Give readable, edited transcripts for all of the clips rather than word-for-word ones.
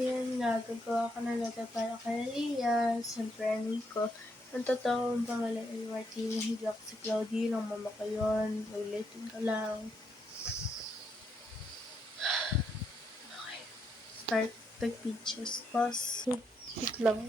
Ayan nga, gagawa ko na letter para kay Elias, yung friend ko. Ang totoong pangalan ay Martina, hindi ako si Claudie, lang mama ko yun. Ulitin ko lang. Okay. Start the pictures. Pause. Wait lang.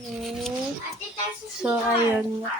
So, ayun nga.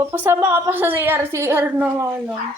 Papasama ka pa sa CR. CR na nga lang.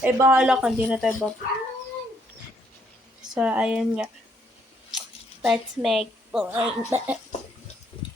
Eh, bahala ka. Hindi na tayo baba. So, ayun nga. Let's make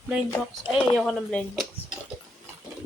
blind box. Ay, ayoko ng blind box.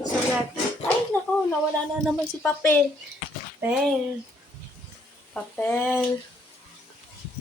So, ay, naku, nawala na naman si Papel. Papel.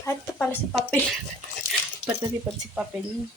Ay, ito pala si Papel. Ba't nalipad si Papel?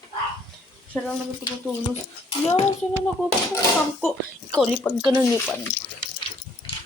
Siya lang naman tumutulog. Siya lang nagubat ng kamko. Ikaw, lipad ka ng lipad.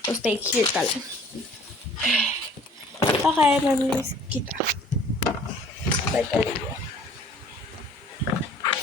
So, stay here ka lang. Okay, mamimiss kita. Bye, Olivia.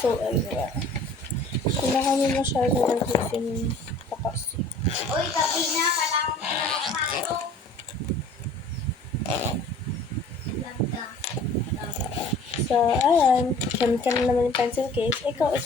So, ayun nga. Kung kami masyado nag-isin pa kasi. Uy, gabi na. Kailangan mo na magpasok. So, ayan. Gamit ka na naman yung pencil case. Ikaw.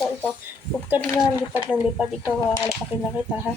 Huwag ka na lipad ng lipad. Ikaw, kakalapakin na kita, ha?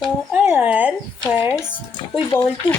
So, ayan. First, uy, bawal to.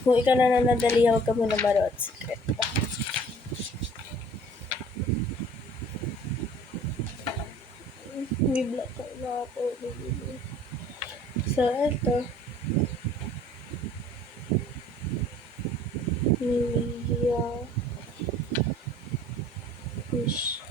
Kung ikaw na nanadali, huwag ka muna maroon. Secret pa. May black na ako. So, ito. Media. Push.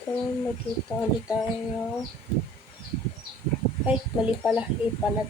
So, magkita ulit tayo. Ay, mali pala. Ipalag.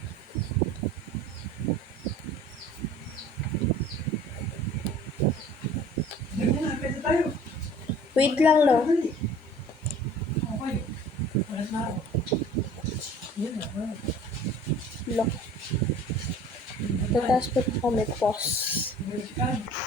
Wait lang, no? Look. Tataas pa kami, pause.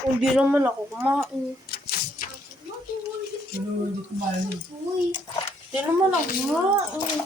Hindi naman ako kumain. Hindi naman ako kumain.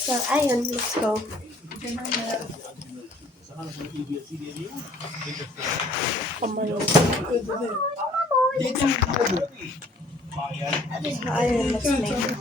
So, ayun, let's go. Come on. Ayun, let's make it.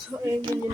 So, ayun, yun.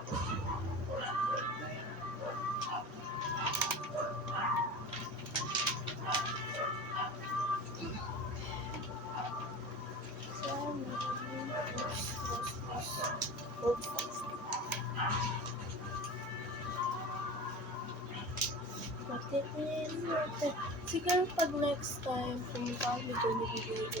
Siguro pag next time, pumunta kami doon, nabibigay.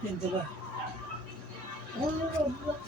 Hindi ba? Ano, Roblox?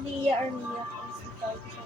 Leah or Mia kasi tawag siya.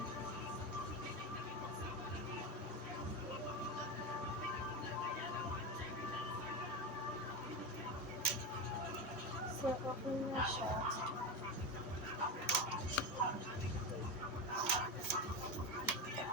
So, okay na siya.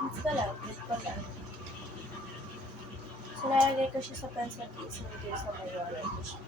Basta lang. So, nalagay ko siya sa pencil case ng case na mayoran ko siya.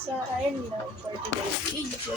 So, ayun lang for today's video.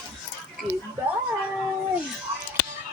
Goodbye!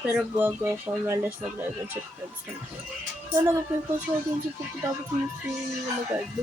Pero bago ako malas nag-live and check friends naman. Talaga po yung post natin sa pagkatapos mo si Magaldo.